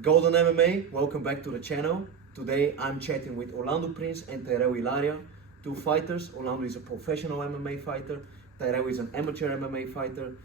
Golden MMA, welcome back to the channel. Today I'm chatting with Orlando Prins and Tyrell Illaria, two fighters. Orlando is a professional MMA fighter, Tyrell is an amateur MMA fighter.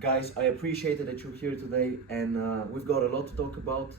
Guys, I appreciate it that you're here today and we've got a lot to talk about.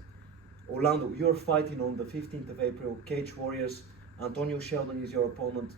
Orlando, you're fighting on the 15th of April, Cage Warriors. Antonio Sheldon is your opponent.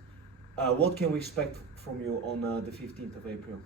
What can we expect from you on the 15th of April?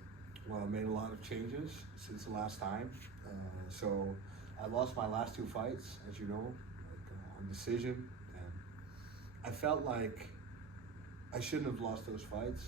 Well, I made a lot of changes since the last time. So I lost my last two fights, as you know, on decision, and I felt like I shouldn't have lost those fights.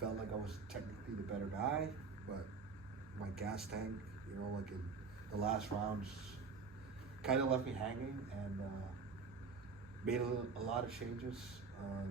Felt like I was technically the better guy, but my gas tank, in the last rounds, kind of left me hanging, and made a lot of changes.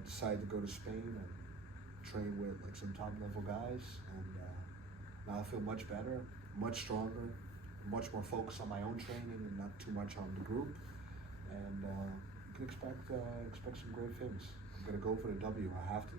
Decided to go to Spain and train with some top level guys, and now I feel much better, much stronger, much more focused on my own training and not too much on the group. And you can expect some great things. I'm gonna go for the W. I have to.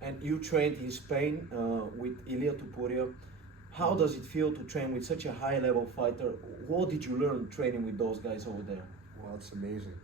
And you trained in Spain with Ilia Tupuria. How does it feel to train with such a high level fighter? What did you learn training with those guys over there? Well, it's amazing.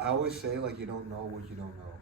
I always say you don't know what you don't know.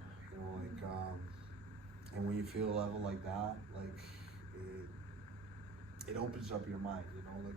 And when you feel a level like that, it opens up your mind.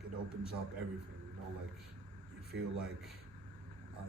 It opens up everything. You feel like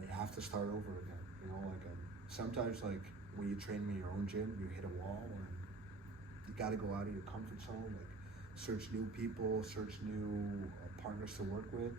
you have to start over again. Sometimes when you train in your own gym, you hit a wall, and you got to go out of your comfort zone. Search new people, search new partners to work with,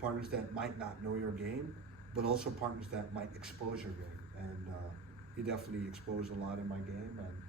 partners that might not know your game, but also partners that might expose your game. And he definitely exposed a lot in my game and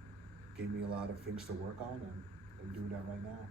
gave me a lot of things to work on, and I'm doing that right now.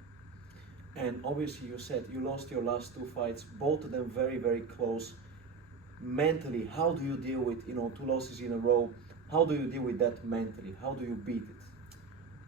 And obviously you said you lost your last two fights, both of them very, very close. Mentally, how do you deal with, two losses in a row? How do you deal with that mentally? How do you beat it?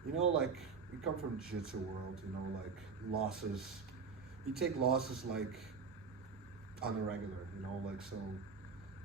We come from the jiu-jitsu world, losses. You take losses on the regular, so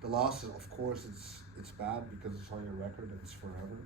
the losses, of course, it's bad because it's on your record and it's forever.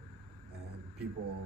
And people,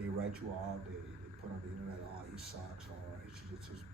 they write you off, they put on the internet, oh, he sucks, or his jiu-jitsu's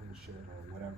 bullshit, or whatever,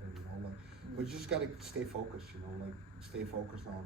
But you just gotta stay focused, stay focused on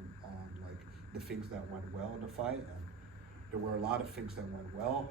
the things that went well in the fight. And there were a lot of things that went well,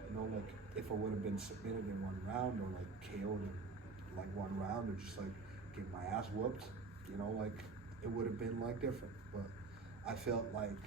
if I would have been submitted in one round or KO'd in one round, or just get my ass whooped, it would have been different. But I felt like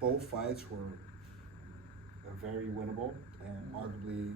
both fights were very winnable and arguably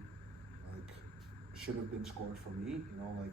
should have been scored for me. I'll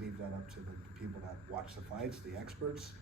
leave that up to the people that watch the fights, the experts.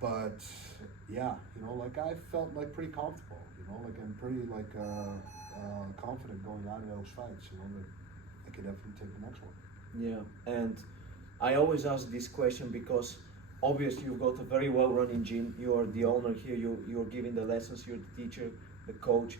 But yeah, I felt pretty comfortable. I'm pretty confident going out of those fights. That I could definitely take the next one. Yeah, and I always ask this question because obviously you've got a very well-running gym. You are the owner here. You're giving the lessons. You're the teacher, the coach.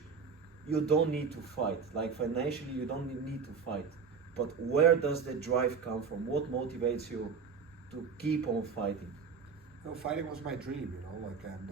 You don't need to fight. Financially, you don't need to fight. But where does the drive come from? What motivates you to keep on fighting? Fighting was my dream, and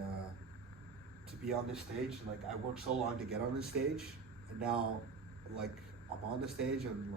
to be on this stage, I worked so long to get on this stage, and now, I'm on the stage, and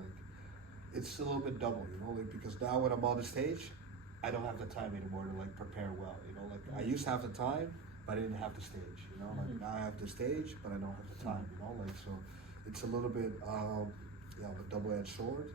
it's a little bit double, because now when I'm on the stage, I don't have the time anymore to prepare well, I used to have the time, but I didn't have the stage, now I have the stage, but I don't have the time, so it's a little bit, a double-edged sword,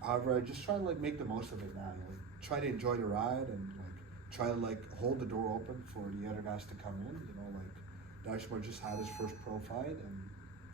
however, I just try to make the most of it now, try to enjoy the ride, and try to hold the door open for the other guys to come in, Dashmar just had his first pro fight, and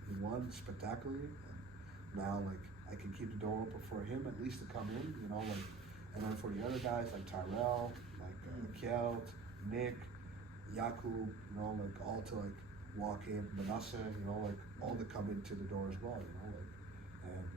he won spectacularly, and now I can keep the door open for him at least to come in, and then for the other guys Tyrell, Kjeld, Nick, Jakub, all to walk in, Manasseh, all to come into the door as well, and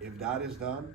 if that is done,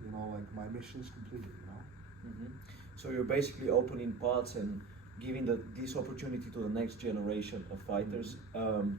my mission is completed, Mm-hmm. So you're basically opening paths and giving this opportunity to the next generation of fighters. Mm-hmm.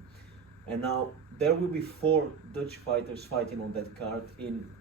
And now there will be 4 Dutch fighters fighting on that card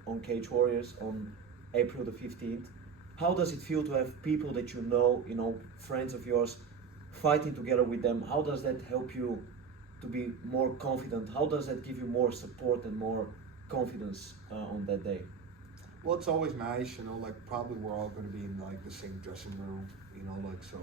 on Cage Warriors on April the 15th. How does it feel to have people that you know, friends of yours, fighting together with them? How does that help you to be more confident? How does that give you more support and more confidence on that day? Well, it's always nice, you know, like probably we're all going to be in like the same dressing room, you know, like so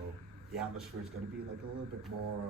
the atmosphere is going to be like a little bit more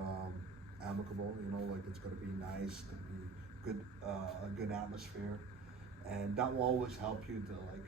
amicable, you know, like it's going to be nice, going to be good, a good atmosphere, and that will always help you to like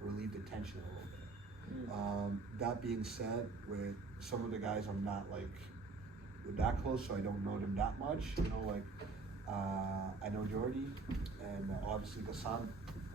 relieve the tension a little bit. That being said, with some of the guys, I'm not like that close, so I don't know them that much, you know, like I know Jordy and obviously Gassan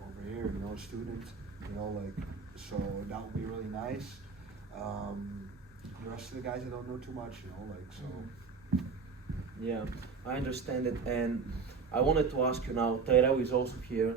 over here, you know, a student, you know, like, so that would be really nice. The rest of the guys I don't know too much, you know, like, so. Yeah, I understand it, and I wanted to ask you now, Tyrell is also here,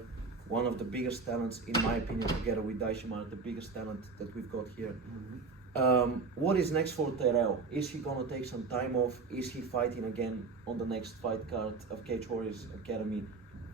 one of the biggest talents, in my opinion, together with Daishimar, the biggest talent that we've got here. What is next for Tyrell? Is he gonna take some time off? Is he fighting again on the next fight card of Cage Warriors Academy?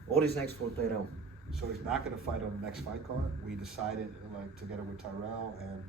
What is next for Tyrell? So he's not going to fight on the next fight card. We decided, like, together with Tyrell and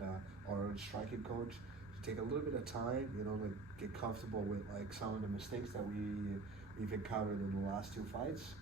our striking coach, to take a little bit of time, you know, like get comfortable with like some of the mistakes that we've encountered in the last 2 fights,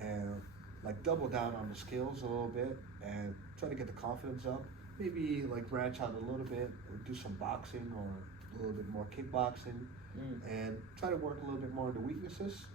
and like double down on the skills a little bit and try to get the confidence up. Maybe like branch out a little bit, or do some boxing or a little bit more kickboxing, and try to work a little bit more on the weaknesses,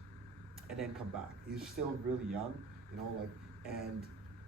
and then come back. He's still really young, you know, like, and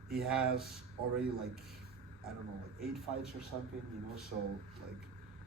he has already like, I don't know, like 8 fights or something, you know, so like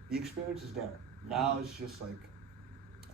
the experience is there. Now it's just like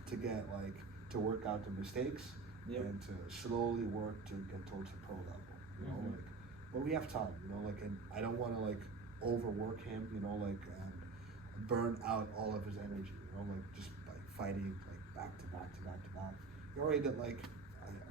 to get like, to work out the mistakes and to slowly work to get towards the pro level, you know, like, but we have time, you know, like, and I don't want to like overwork him, you know, like, and burn out all of his energy, you know, like just like fighting like back to back to back to back. He already did like,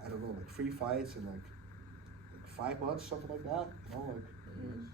I don't know, like 3 fights in like 5 months, something like that, you know, like,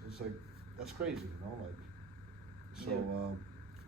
it's like, that's crazy, you know, like, so,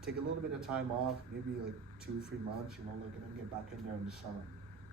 take a little bit of time off, maybe like 2-3 months, you know, like, and then get back in there in the summer,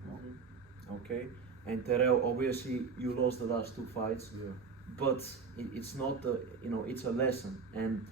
you know. Okay, and Tyrell, obviously you lost the last 2 fights, but it's not a, you know, it's a lesson, and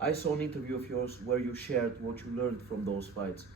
I saw an interview of yours where you shared what you learned from those fights.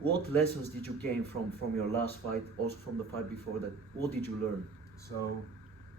What lessons did you gain from your last fight, also from the fight before that? What did you learn? So,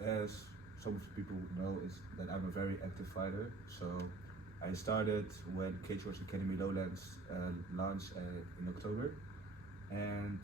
as some of the people know, is that I'm a very active fighter. So, I started when Cage Warriors Academy Lowlands launched in October, and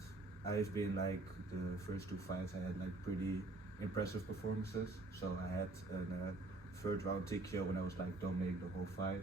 I've been like the first 2 fights I had like pretty impressive performances. So I had a 3rd round TKO when I was like dominating the whole fight,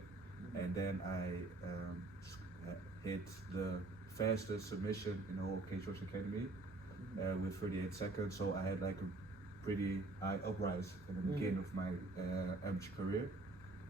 and then I hit the fastest submission in the whole Cage Warriors Academy with 38 seconds. So I had like a pretty high uprise in the beginning of my amateur career,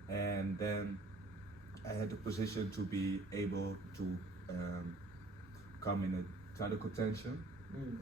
and then I had the position to be able to come in a title contention.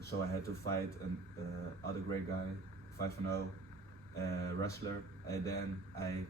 So I had to fight an other great guy, 5-0 wrestler, and then I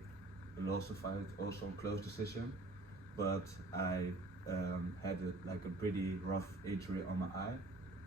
lost the fight also on close decision, but I had like a pretty rough injury on my eye,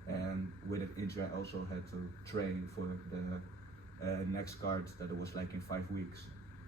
and with that injury I also had to train for the next card that it was like in 5 weeks.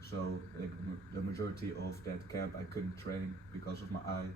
So like, the majority of that camp I couldn't train because of my eye,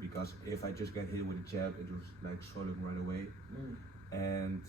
because if I just get hit with a jab, it was like swelling right away. And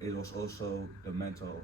it was also the mental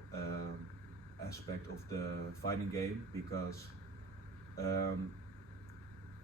aspect of the fighting game, because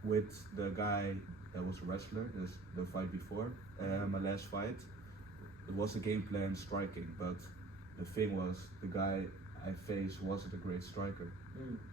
with the guy that was a wrestler, the fight before, my last fight, it was a game plan striking, but the thing was, the guy I faced wasn't a great striker.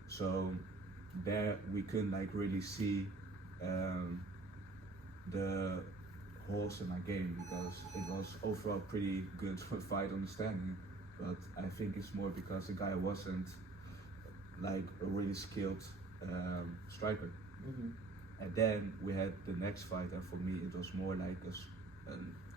So there we couldn't like really see the holes in my game, because it was overall pretty good fight understanding, but I think it's more because the guy wasn't like a really skilled striker. And then we had the next fight, and for me it was more like a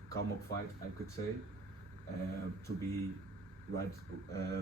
come-up fight, I could say, to be right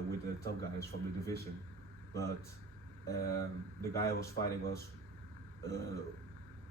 with the top guys from the division. But the guy I was fighting was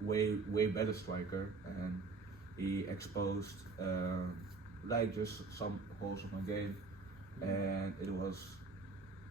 way better striker, and he exposed like just some holes of my game, and it was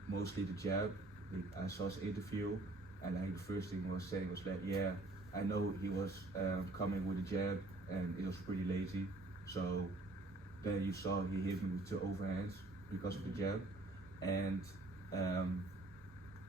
mostly the jab. I saw his interview, and like the first thing he was saying was that, yeah, I know he was coming with a jab, and it was pretty lazy. So then you saw he hit me with 2 overhands, because of the jab, and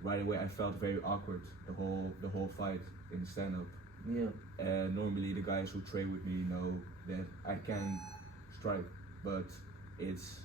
right away I felt very awkward the whole fight in stand up. Yeah. Normally the guys who train with me know that I can strike, but it's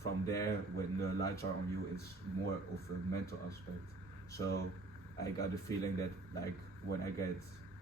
from there when the lights are on you, it's more of a mental aspect. So I got the feeling that like when I get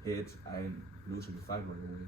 hit, I'm losing the fight right away,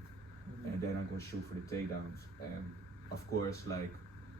and then I'm gonna shoot for the takedowns. And of course, like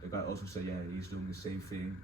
the guy also said, yeah, he's doing the same thing.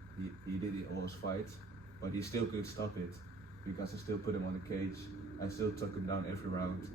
He did it all his fights, but he still couldn't stop it because I still put him on the cage. I still took him down every round,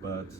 but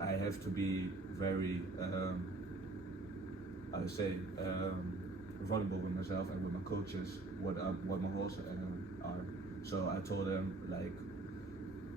I have to be very, I would say, vulnerable with myself and with my coaches, what my goals are. So I told them like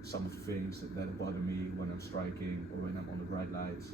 some of the things that bother me when I'm striking or when I'm on the bright lights,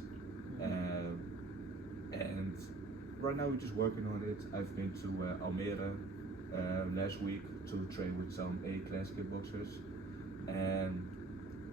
and right now we're just working on it. I've been to Almere last week to train with some A-class kickboxers, and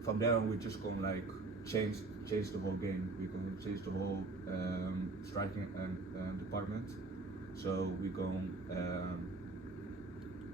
from there on we're just gonna like change the whole game. We're gonna change the whole striking department. So we're gonna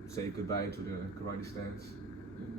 say goodbye to the karate stance,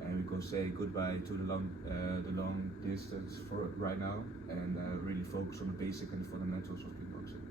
and we're gonna say goodbye to the long distance for right now, and really focus on the basic and the fundamentals of kickboxing.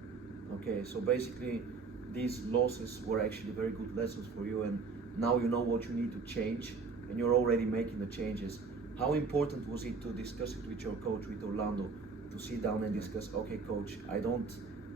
Okay, so basically these losses were actually very good lessons for you, and now you know what you need to change, and you're already making the changes. How important was it to discuss it with your coach, with Orlando, to sit down and discuss, okay coach, I don't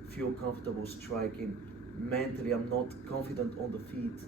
feel comfortable striking, mentally I'm not confident on the feet.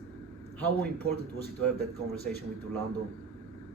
How important was it to have that conversation with Orlando?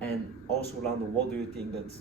And also Orlando, what do you think that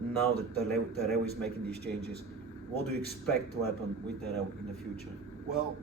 now that Tyrell is making these changes, what do you expect to happen with Tyrell in the future? Well,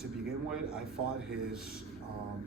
to begin with, I thought his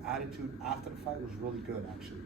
attitude after the fight was really good, actually.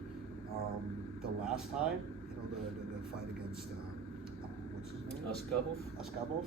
The last time, the fight against what's his name? Askabov.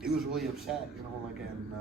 He was really upset, and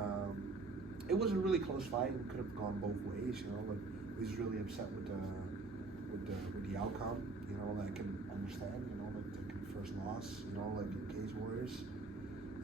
it was a really close fight. It could have gone both ways, but he was really upset with the outcome. I can understand, like taking the first loss, like in Cage Warriors,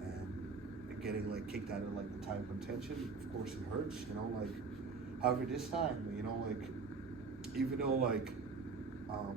and getting like kicked out of like the title contention. Of course, it hurts, However, this time, even though like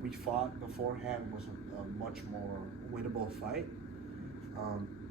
we fought beforehand was a much more winnable fight,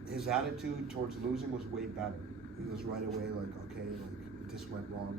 his attitude towards losing was way better. He was right away like, okay, like this went wrong,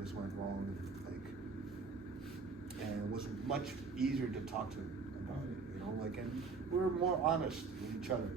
and it was much easier to talk to him about it, and we were more honest with each other,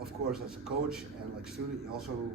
of course as a coach and like student, you also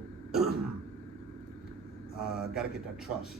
gotta get that trust,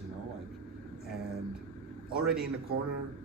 and already in the corner,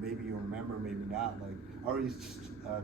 maybe you remember, maybe not, like I already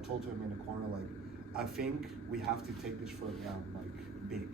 told him in the corner, like I think we have to take this first round like big,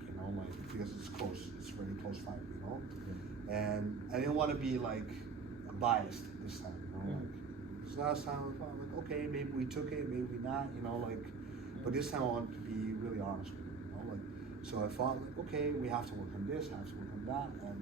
because it's close, it's a very close fight, and I didn't want to be like biased this time, because last time I thought like, okay, maybe we took it, maybe not, but this time I wanted to be really honest with him, so I thought like, okay, we have to work on this, have to work on that, and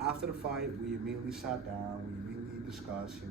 after the fight, we immediately sat down, we immediately discussed,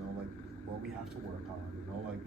what we have to work on, like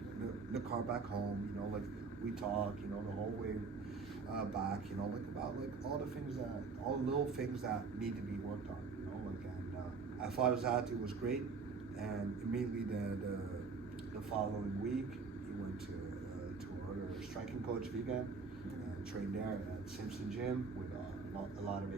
the car back home, like we talk, the whole way back, like about like all the little things that need to be worked on, and I thought his attitude was great, and immediately the following week, he went to our striking coach Vigan, and trained there at Simpson Gym with a lot of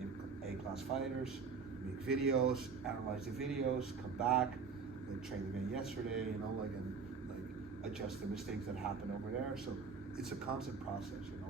A-class fighters, make videos, analyze the videos, come back, like train again yesterday, and adjust the mistakes that happen over there. So it's a constant process, and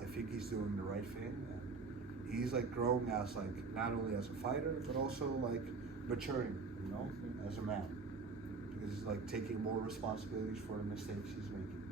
I think he's doing the right thing, and he's like growing as like not only as a fighter but also like maturing, as a man, because he's like taking more responsibilities for the mistakes he's making,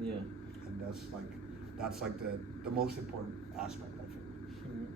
Yeah. and that's like the most important aspect, I think.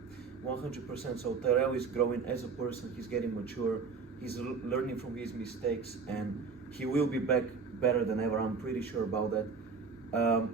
100%. So Tyrell is growing as a person, he's getting mature, he's learning from his mistakes, and he will be back better than ever, I'm pretty sure about that.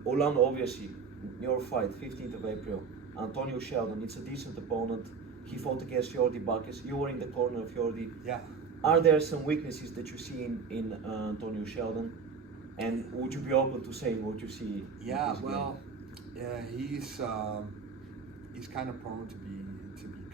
Orlando, obviously, your fight, 15th of April, Antonio Sheldon, it's a decent opponent. He fought against Jordi Bacchus, you were in the corner of Jordi. Yeah. Are there some weaknesses that you see in Antonio Sheldon? And would you be open to say what you see? Yeah, well, yeah, he's kind of prone to be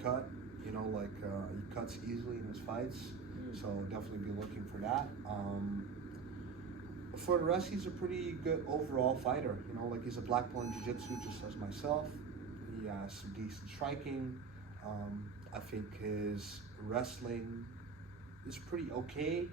cut. You know, like he cuts easily in his fights, so definitely be looking for that. For the rest, he's a pretty good overall fighter. You know, like he's a black belt in jiu-jitsu just as myself. He has some decent striking. I think his wrestling is pretty okay.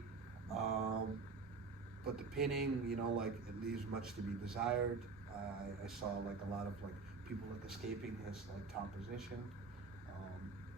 But the pinning, you know, like it leaves much to be desired. I saw like a lot of like people like escaping his like top position.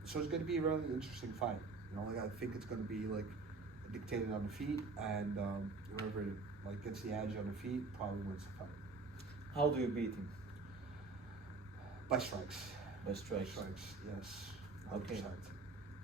So it's going to be a really interesting fight. You know, like I think it's going to be like dictated on the feet, and whoever like gets the edge on the feet probably wins the fight. How do you beat him? By strikes. By strikes. Strikes, yes. 100%. Okay.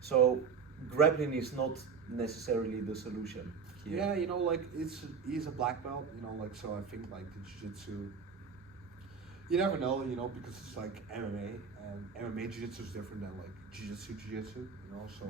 So grappling is not necessarily the solution here. Yeah, you know, like he's a black belt, you know, like so I think like the jiu-jitsu, you never know, you know, because it's like MMA, and MMA jiu-jitsu is different than like jiu-jitsu, you know, so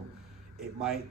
it might,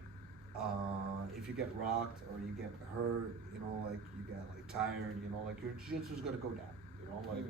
if you get rocked or you get hurt, you know, like you get like tired, you know, like your jiu-jitsu is gonna go down, you know, like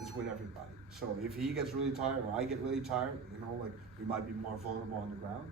it's with everybody. So if he gets really tired or I get really tired, you know, like we might be more vulnerable on the ground.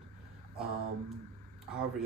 However,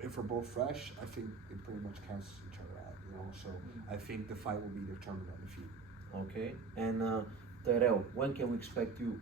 if we're both fresh, I think it pretty much cancels each other out, you know, so I think the fight will be determined on the feet. Okay. And Tyrell, when can we expect you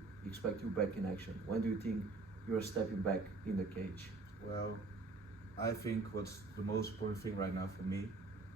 back in action? When do you think you're stepping back in the cage? Well, I think what's the most important thing right now for me,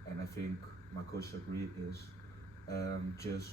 and I think my coach agree, is just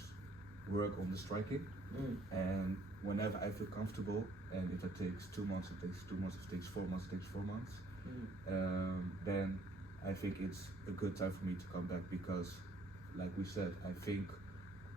work on the striking. And whenever I feel comfortable, and if it takes 2 months, it takes 2 months, if it takes 4 months, it takes 4 months, then I think it's a good time for me to come back, because like we said,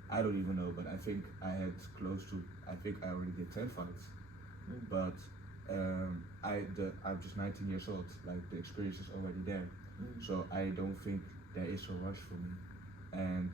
I don't even know, but I think I had close to, I think I already did 10 fights, but I'm just 19 years old, like the experience is already there, so I don't think there is a rush for me. And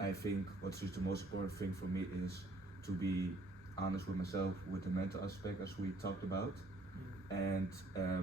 I think what's just the most important thing for me is to be honest with myself with the mental aspect, as we talked about, and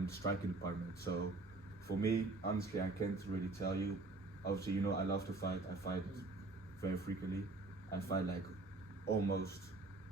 striking department. So for me, honestly, I can't really tell you. Obviously, you know, I love to fight. I fight very frequently. I fight like almost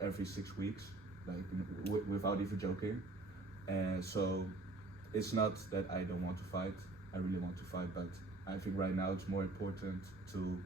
every 6 weeks, like without even joking. And so it's not that I don't want to fight. I really want to fight, but I think right now it's more important to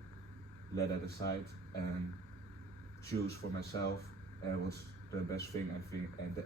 let that aside and choose for myself what's the best thing,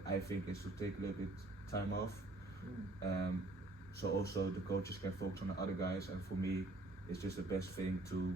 I think is to take a little bit time off. So also the coaches can focus on the other guys, and for me it's just the best thing to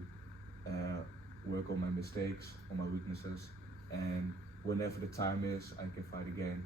work on my mistakes, on my weaknesses, and whenever the time is, I can fight again.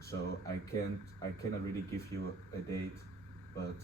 So I cannot really give you a date, but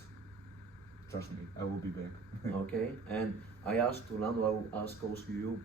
trust me, I will be back. Okay, and I asked Orlando, I will ask also you,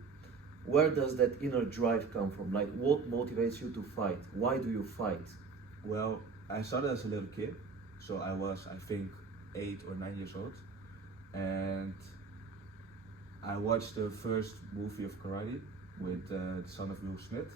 where does that inner drive come from? Like, what motivates you to fight? Why do you fight? Well, I started as a little kid, so I was, I think, 8 or 9 years old, and I watched the first movie of karate with the son of Will Smith,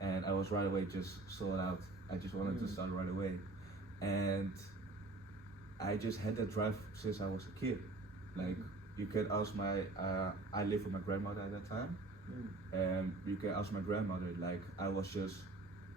and I was right away just sold out. I just wanted to start right away, and I just had that drive since I was a kid. Like, you can ask I lived with my grandmother at that time, and you can ask my grandmother, like, I was just,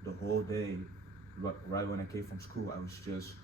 the whole day, right when I came from school, I was just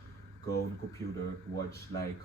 go on the computer, watch like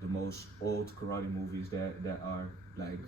the most old karate movies that are, like,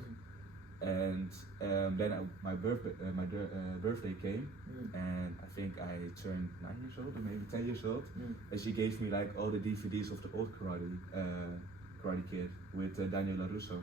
and then my birthday came, and I think I turned 9 years old or maybe 10 years old, and she gave me like all the DVDs of the old Karate Kid with Daniel LaRusso.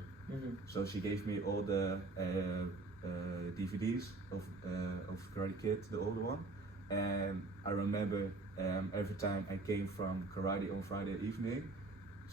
So she gave me all the DVDs of Karate Kid, the older one, and I remember every time I came from karate on Friday evening,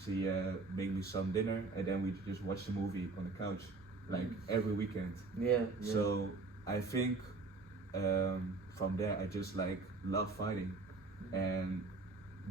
she made me some dinner, and then we just watched the movie on the couch, like every weekend. Yeah. So I think from there I just like love fighting, and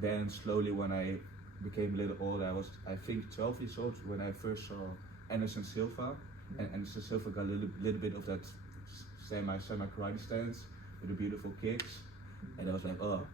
then slowly when I became a little older, I was, I think, 12 years old when I first saw Anderson Silva, and Anderson Silva got a little bit of that semi karate stance with the beautiful kicks, and I was like, oh,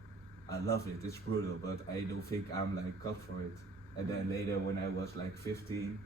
I love it. It's brutal, but I don't think I'm like cut for it. And then later when I was like 15,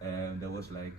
there was like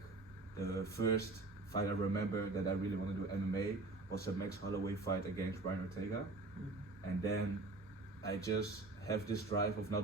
the first fight I remember that I really want to do MMA was a Max Holloway fight against Brian Ortega. And then I just have this drive of not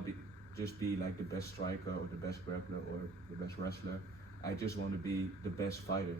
just be like the best striker or the best grappler or the best wrestler. I just want to be the best fighter,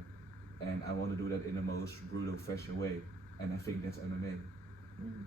and I want to do that in the most brutal fashion way, and I think that's MMA.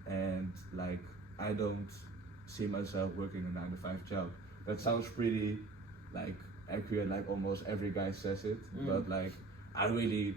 And like, I don't see myself working a 9-to-5 job. That sounds pretty like accurate, like almost every guy says it, but like I really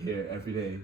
here every day,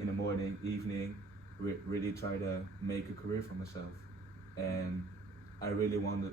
in the morning, evening, really try to make a career for myself. And I really want to,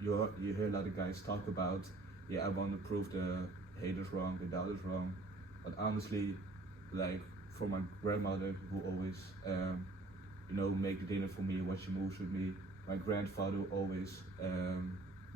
you hear a lot of guys talk about, yeah, I want to prove the haters wrong, the doubters wrong. But honestly, like for my grandmother who always, make the dinner for me, watch the moves with me. My grandfather always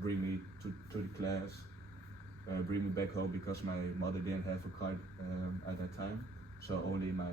bring me to the class, bring me back home because my mother didn't have a car at that time. So only my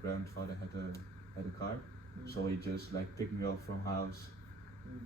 grandfather had a car. So he just like picked me up from house,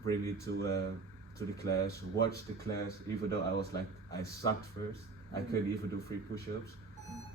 bring me to the class, watch the class, even though I was like, I sucked first. I couldn't even do 3 push-ups.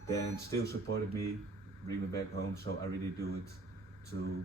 Then still supported me, bring me back home. So I really do it to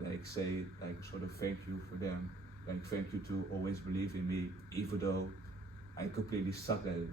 like say like sort of thank you for them. Like thank you to always believe in me, even though I completely sucked at it.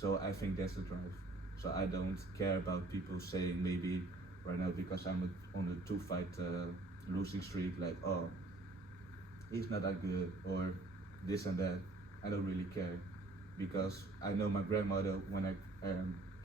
So I think that's the drive. So I don't care about people saying maybe right now because I'm on a 2-fight losing streak, like, oh, he's not that good or this and that. I don't really care because I know my grandmother when I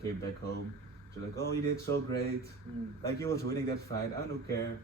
came back home, she's like, oh, you did so great. Like you was winning that fight. I don't care,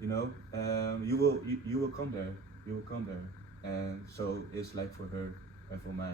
you will come there. You will come there. And so it's like for her and for my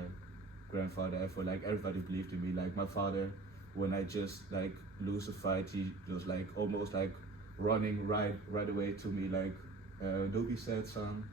grandfather and for like everybody believed in me. Like my father, when I just like lose a fight, he was like almost like running right away to me, like don't be sad, son.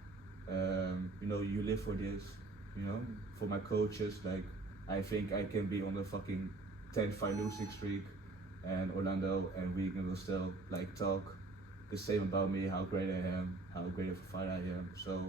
You live for this. For my coaches, like I think I can be on a fucking 10-fight losing streak, and Orlando and Wigan will still like talk the same about me, how great I am, how great of a fighter I am. So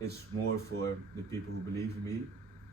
it's more for the people who believe in me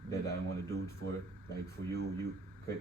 that I want to do it for. Like for you, you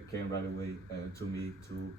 came right away to me to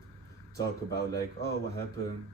talk about like, oh, what happened,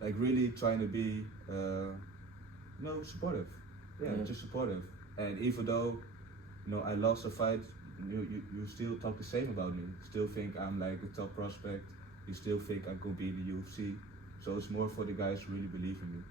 like really trying to be, supportive. Yeah, just supportive. And even though, I lost a fight, you still talk the same about me. Still think I'm like a top prospect. You still think I could be in the UFC. So it's more for the guys who really believe in me.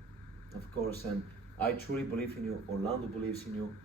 Of course, and I truly believe in you. Orlando believes in you.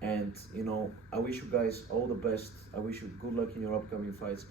And, I wish you guys all the best. I wish you good luck in your upcoming fights.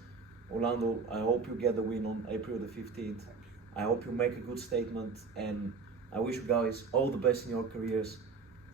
Orlando, I hope you get the win on April the 15th. I hope you make a good statement. And I wish you guys all the best in your careers.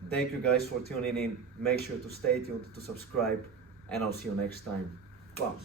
Thank you guys for tuning in. Make sure to stay tuned, to subscribe. And I'll see you next time. Wow.